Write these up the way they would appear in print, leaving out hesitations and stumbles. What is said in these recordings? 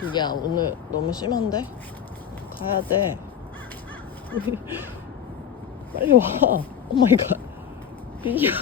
비기야, 오늘 너무 심한데? 가야 돼. 빨리 와. 오 마이 갓. 비기야.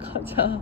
가자.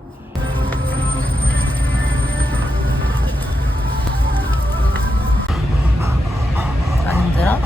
안 힘들어?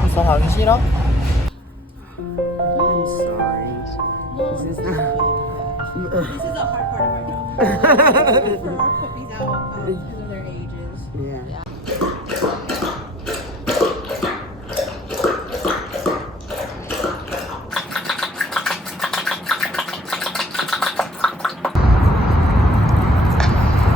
벌써 가기 싫어? I'm sorry. This is The hard part of our job. For our puppies out because of their ages. yeah.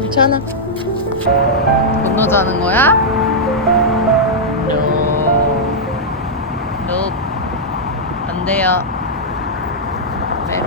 괜찮아. 건너자는 거야? No. 안 돼요. 메롱.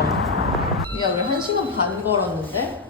야, 우리 1시간 반 걸었는데?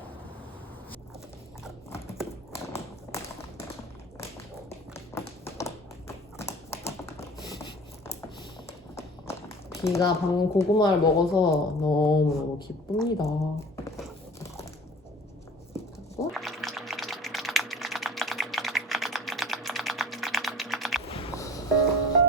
비가 방금 고구마를 먹어서 너무 기쁩니다. 어?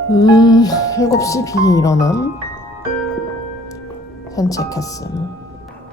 7시 비 일어남. 산책했음.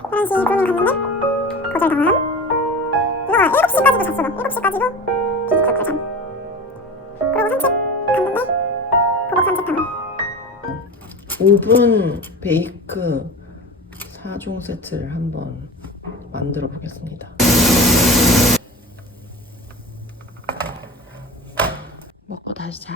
11시 그러면 갔는데 거절당함. 누나가 7시까지도 잤어. 7시까지도 비디클 잠. 그리고 산책 갔는데 도복 산책당함. 오븐 베이크 4종 세트를 한번 만들어 보겠습니다. 먹고 다시 자.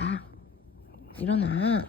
일어나.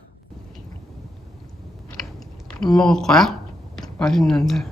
못 먹을 거야? 맛있는데.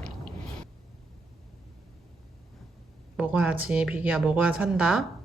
먹어야지. 비기야, 먹어야 산다.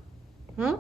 응?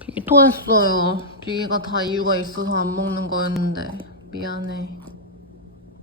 비기 토했어요. 비기가 다 이유가 있어서 안 먹는 거였는데 미안해.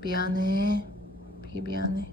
미안해. 비기 미안해.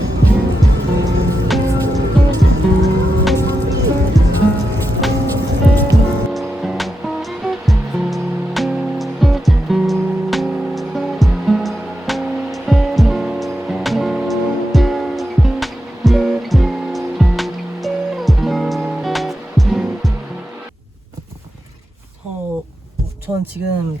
전 지금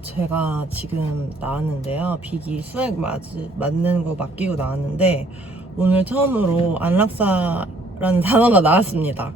제가 지금 나왔는데요. 비기 수액 맞는 거 맡기고 나왔는데 오늘 처음으로 안락사라는 단어가 나왔습니다.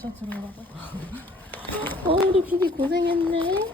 저 들어가봐. 우리 비기 고생했네.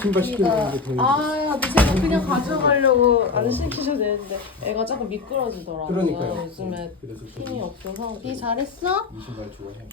신발 시켰는데 더 제가 그냥 가져가려고 안 시키셔도 되는데 애가 자꾸 미끄러지더라고요. 그러니까요. 요즘에 그래서 힘이 없어서. 비 잘했어? 이 신발 좋아해.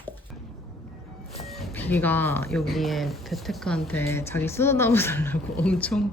비기가 여기에 대테크한테 자기 쓰다듬어 달라고 엄청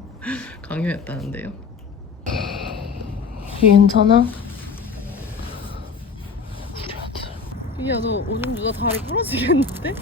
강요했다는데요. 비 괜찮아? 우리 아들. 비기야, 너 오줌 누가 다리 부러지겠는데?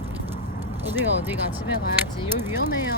어디가 집에 가야지. 여기 위험해요.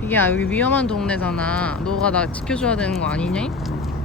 비기야, 여기 위험한 동네잖아. 너가 나 지켜줘야 되는 거 아니냐?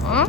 어?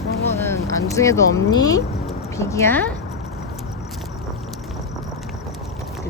그런 거는 안중에도 없니? 비기야?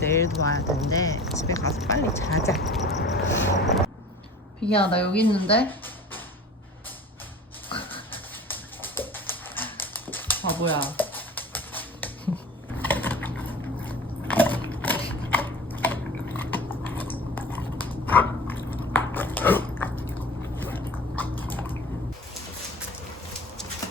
내일도 와야 되는데 집에 가서 빨리 자자. 비기야, 나 여기 있는데? 바보야.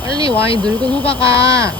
빨리 와, 이 늙은 호박아.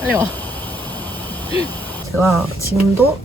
빨리 와. 제가 지금도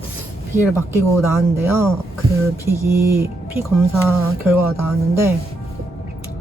비기를 맡기고 나왔는데요. 그 비기 피 검사 결과가 나왔는데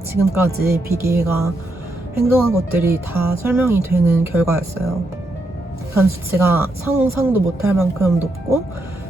지금까지 비기가 행동한 것들이 다 설명이 되는 결과였어요. 간 수치가 상상도 못할 만큼 높고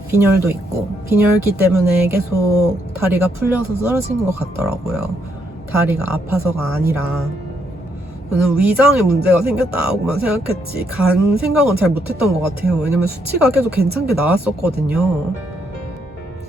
빈혈도 있고, 빈혈기 때문에 계속 다리가 풀려서 쓰러진 것 같더라고요. 다리가 아파서가 아니라. 저는 위장에 문제가 생겼다고만 생각했지 간 생각은 잘 못했던 것 같아요. 왜냐면 수치가 계속 괜찮게 나왔었거든요.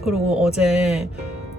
그리고 어제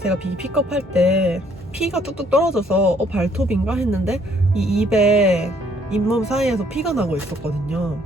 제가 비기 픽업할 때 피가 뚝뚝 떨어져서 발톱인가 했는데 이 입에 잇몸 사이에서 피가 나고 있었거든요.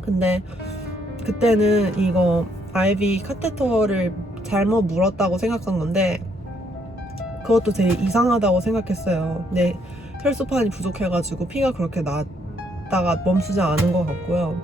근데 그때는 이거 IV 카테터를 잘못 물었다고 생각한 건데 그것도 되게 이상하다고 생각했어요. 근데 혈소판이 부족해가지고 피가 그렇게 났다가 멈추지 않은 것 같고요.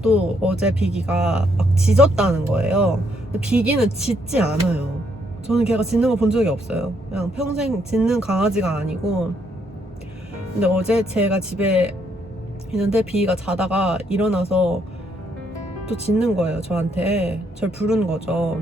또 어제 비기가 막 짖었다는 거예요. 근데 비기는 짖지 않아요. 저는 걔가 짖는 거 본 적이 없어요. 그냥 평생 짖는 강아지가 아니고. 근데 어제 제가 집에 있는데 비기가 자다가 일어나서 또 짖는 거예요. 저한테. 절 부르는 거죠.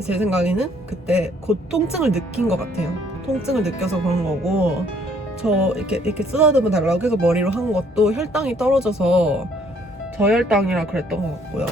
제 생각에는 그때 곧 통증을 느낀 것 같아요. 통증을 느껴서 그런 거고, 저 이렇게 쓰다듬어 달라고 해서 머리로 한 것도 혈당이 떨어져서 저혈당이라 그랬던 것 같고요.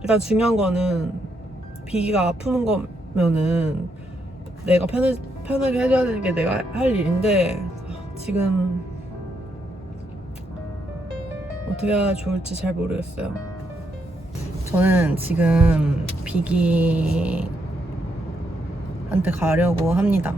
일단 중요한 거는 비기가 아픈 거면은 내가 편하게 해줘야 되는 게 내가 할 일인데 지금 어떻게 해야 좋을지 잘 모르겠어요. 저는 지금 비기한테 가려고 합니다.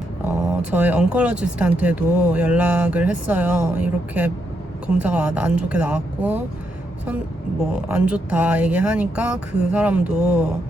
저희 언컬러지스트한테도 연락을 했어요. 이렇게 검사가 안 좋게 나왔고 안 좋다 얘기하니까 그 사람도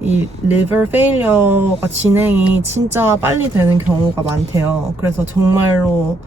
이 리버 페일러가 진행이 진짜 빨리 되는 경우가 많대요. 그래서 정말로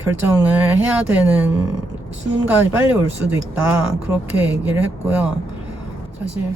결정을 해야 되는 순간이 빨리 올 수도 있다, 그렇게 얘기를 했고요. 사실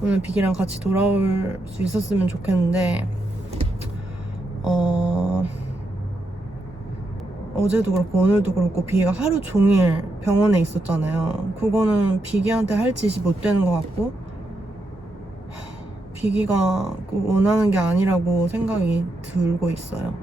오늘 비기랑 같이 돌아올 수 있었으면 좋겠는데 어제도 그렇고 오늘도 그렇고 비기가 하루 종일 병원에 있었잖아요. 그거는 비기한테 할 짓이 못 되는 것 같고 비기가 원하는 게 아니라고 생각이 들고 있어요.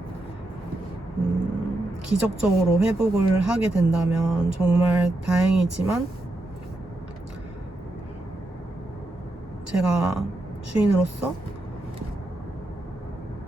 기적적으로 회복을 하게 된다면 정말 다행이지만 제가 주인으로서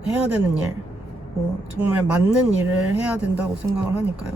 해야 되는 일, 정말 맞는 일을 해야 된다고 생각을 하니까요.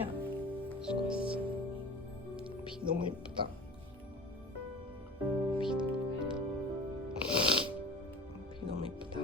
야, 수고했어. 비 너무 예쁘다. 비 너무 예쁘다.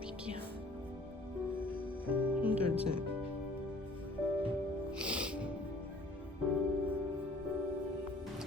비기야, 힘들지?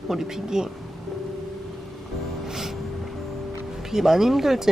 우리 비기 많이 힘들지?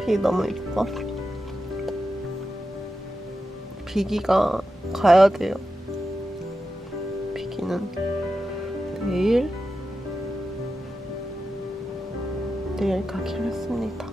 비기 너무 예뻐. 비기가 가야 돼요. 비기는 내일 가기로 했습니다.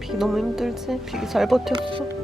비기 너무 힘들지? 비기 잘 버텼어.